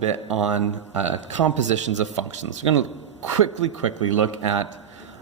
bit on compositions of functions. We're going to quickly look at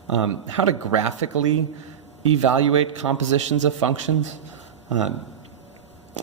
how to graphically evaluate compositions of functions. The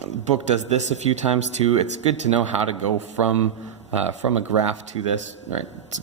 book does this a few times too. It's good to know how to go from a graph to this. Right? It's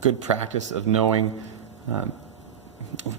good practice of knowing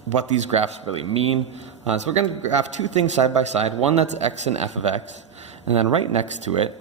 what these graphs really mean. So we're going to graph two things side by side, one that's x and f of x, and then right next to it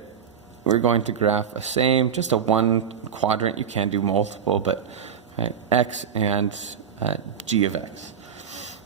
we're going to graph just a one quadrant. You can do multiple, but right, x and g of x.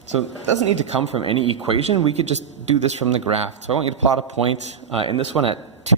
So it doesn't need to come from any equation. We could just do this from the graph. So I want you to plot a point in this one at 2,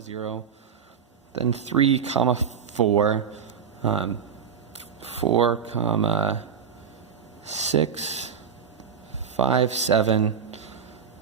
0, then 3, 4, 4, 6, 5, 7,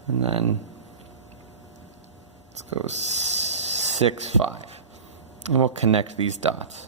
and then let's go 6, 5. And we'll connect these dots.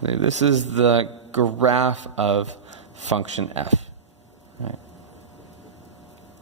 So this is the graph of function f. Right.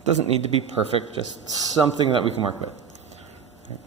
Doesn't need to be perfect, just something that we can work with. Right.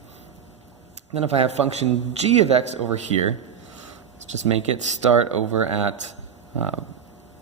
Then if I have function g of x over here, let's just make it start over at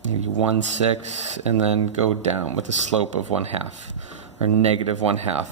maybe 1, 6, and then go down with a slope of 1/2 or negative 1/2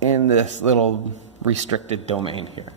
in this little restricted domain here.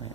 Right.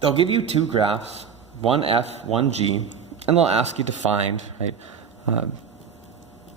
They'll give you two graphs, one f, one g, and they'll ask you to find, right,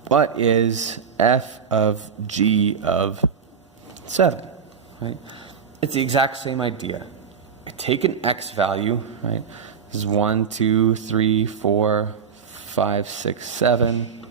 what is f of g of 7, right? It's the exact same idea. I take an x value, right? This is 1, 2, 3, 4, 5, 6, 7.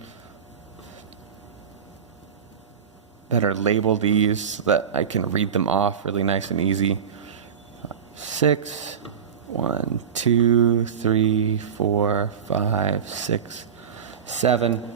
Better label these so that I can read them off really nice and easy. 6, 1, 2, 3, 4, 5, 6, 7.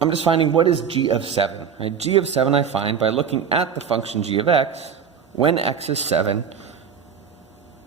I'm just finding what is g of 7. Right? G of 7 I find by looking at the function g of x. When x is 7,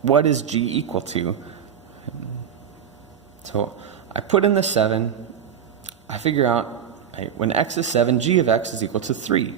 what is g equal to? So I put in the 7. I figure out, right, when x is 7, g of x is equal to 3.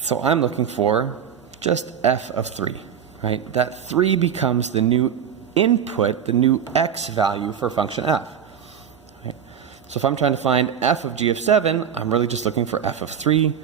So I'm looking for just f of 3, right? That 3 becomes the new input, the new x value for function f. Right? So if I'm trying to find f of g of 7, I'm really just looking for f of 3.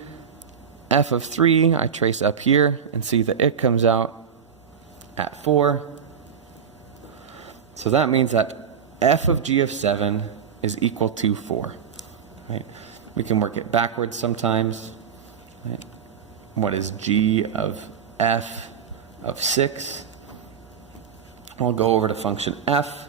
F of 3, I trace up here and see that it comes out at 4. So that means that f of g of 7 is equal to 4. Right? We can work it backwards sometimes. Right? What is g of f of 6? I'll go over to function f.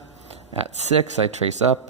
At 6, I trace up.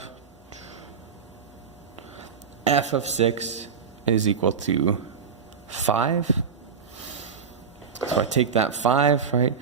F of 6 is equal to 5. So I take that 5, right?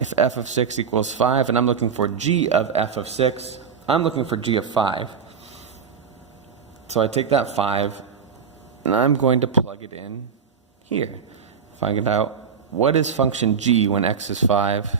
If f of 6 equals 5, and I'm looking for g of f of 6, I'm looking for g of 5. So I take that 5, and I'm going to plug it in here. Find out what is function g when x is 5,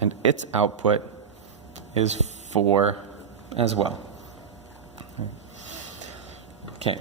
and its output is 4 as well. Okay,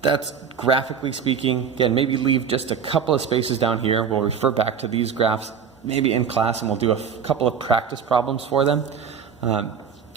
that's graphically speaking. Again, maybe leave just a couple of spaces down here. We'll refer back to these graphs maybe in class, and we'll do a couple of practice problems for them.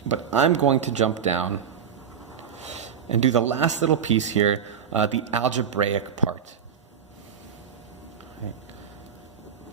But I'm going to jump down and do the last little piece here, the algebraic part.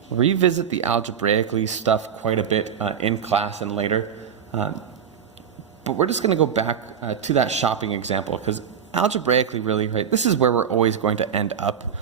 We'll revisit the algebraically stuff quite a bit in class and later. But we're just going to go back to that shopping example, because algebraically really, right, this is where we're always going to end up.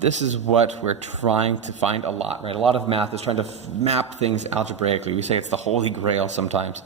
This is what we're trying to find a lot, right? A lot of math is trying to map things algebraically. We say it's the holy grail sometimes,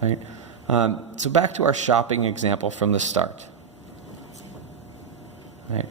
right? So back to our shopping example from the start. Right.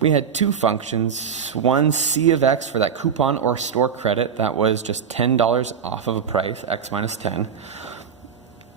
We had two functions, one c of x for that coupon or store credit that was just $10 off of a price, x minus 10,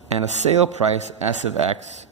and a sale price, s of x,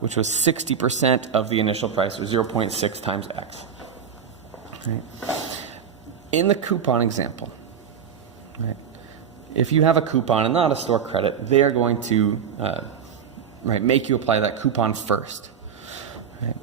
which was 60% of the initial price, or 0.6 times x. Right. In the coupon example, right, if you have a coupon and not a store credit, they are going to make you apply that coupon first. Right.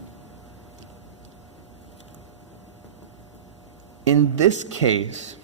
in this case,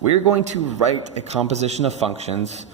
we're going to write a composition of functions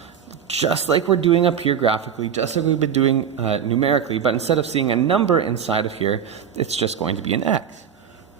just like we're doing up here graphically, just like we've been doing numerically, but instead of seeing a number inside of here, it's just going to be an x.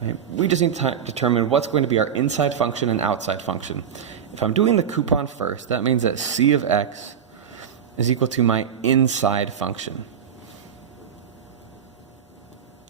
Right? We just need to determine what's going to be our inside function and outside function. If I'm doing the coupon first, that means that c of x is equal to my inside function.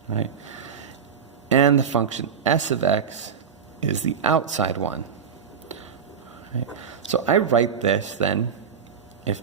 Right? And the function s of x is the outside one. Right? So I write this then, if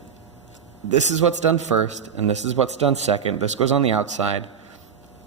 this is what's done first and this is what's done second, this goes on the outside,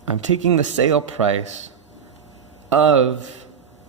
I'm taking the sale price of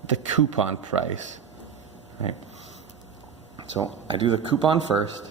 the coupon price. Right? So I do the coupon first,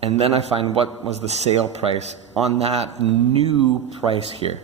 and then I find what was the sale price on that new price here.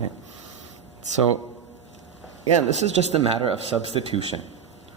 Right? So again, this is just a matter of substitution.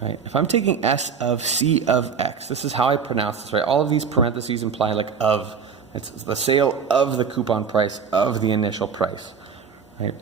Right? If I'm taking s of c of x, this is how I pronounce this, right? All of these parentheses imply like of. It's the sale of the coupon price of the initial price. Right?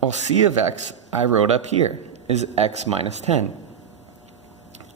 Well, c of x I wrote up here is x minus 10.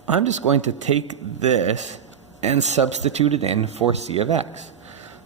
I'm just going to take this and substitute it in for c of x.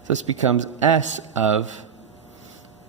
So this becomes s of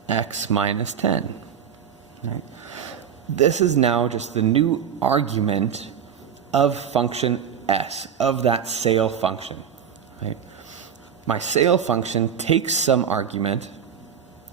x minus 10. Right? This is now just the new argument of function s, of that sale function. Right? My sale function takes some argument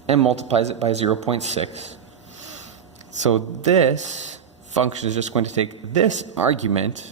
and multiplies it by 0.6. So this function is just going to take this argument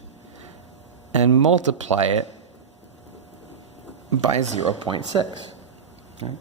and multiply it by 0.6. Right?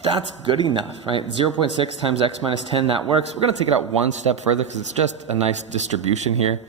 That's good enough, right? 0.6 times x minus 10, that works. We're going to take it out one step further because it's just a nice distribution here.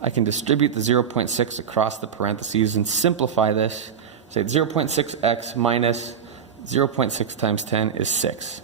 I can distribute the 0.6 across the parentheses and simplify this. Say 0.6x minus 0.6 times 10 is 6.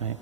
Right?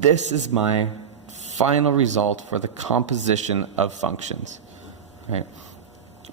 This is my final result for the composition of functions. Right?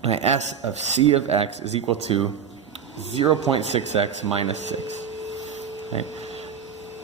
My s of c of x is equal to 0.6x minus 6. Right?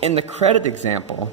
In the credit example,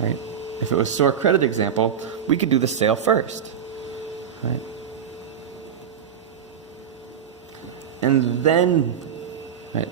right, if it was store credit example, we could do the sale first. Right? And then, right,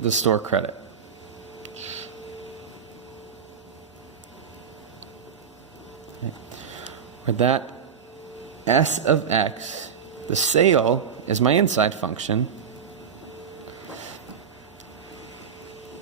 the store credit. Right? With that, s of x, the sale is my inside function,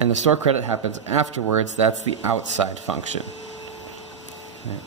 and the store credit happens afterwards. That's the outside function. Right.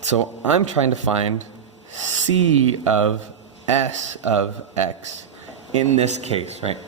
So I'm trying to find c of s of x in this case, right?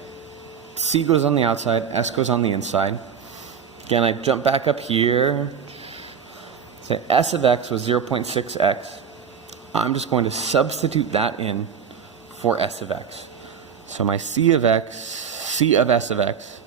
C goes on the outside, s goes on the inside. Again, I jump back up here. Say s of x was 0.6x. I'm just going to substitute that in for s of x. So my c of x, c of s of x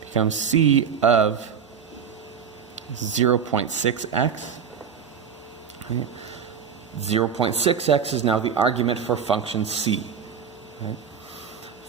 becomes c of 0.6x. Okay. 0.6x is now the argument for function c. Right?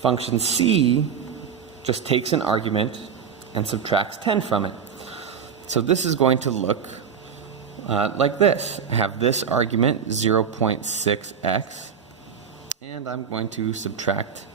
Function c just takes an argument and subtracts 10 from it. So this is going to look like this. I have this argument, 0.6x, and I'm going to subtract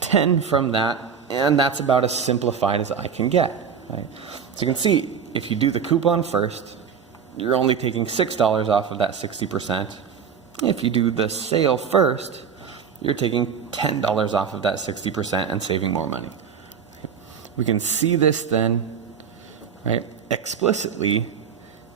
10 from that, and that's about as simplified as I can get. Right? So you can see, if you do the coupon first, you're only taking $6 off of that 60%. If you do the sale first, you're taking $10 off of that 60% and saving more money. We can see this then, right, explicitly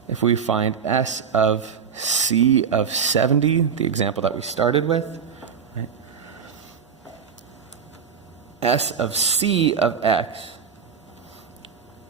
if we find s of c of 70, the example that we started with. Right? S of c of x,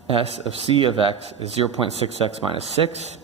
s of c of x is 0.6x minus 6.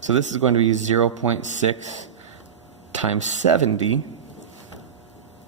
So this is going to be 0.6 times 70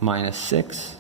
minus 6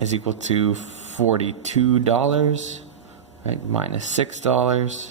is equal to $42, right? Minus $6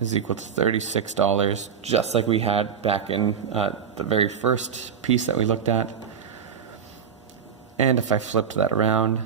is equal to $36, just like we had back in the very first piece that we looked at. And if I flipped that around,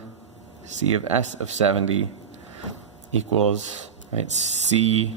C of S of 70 equals, right, C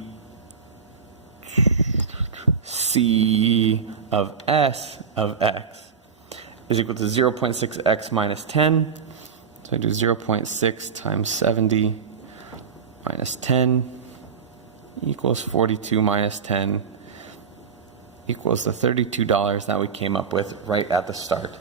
of S of X is equal to 0.6x minus 10. So I do 0.6 times 70 minus 10 equals 42 minus 10 equals the $32 that we came up with right at the start.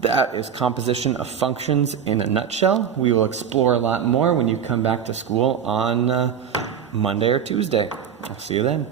That is composition of functions in a nutshell. We will explore a lot more when you come back to school on Monday or Tuesday. I'll see you then.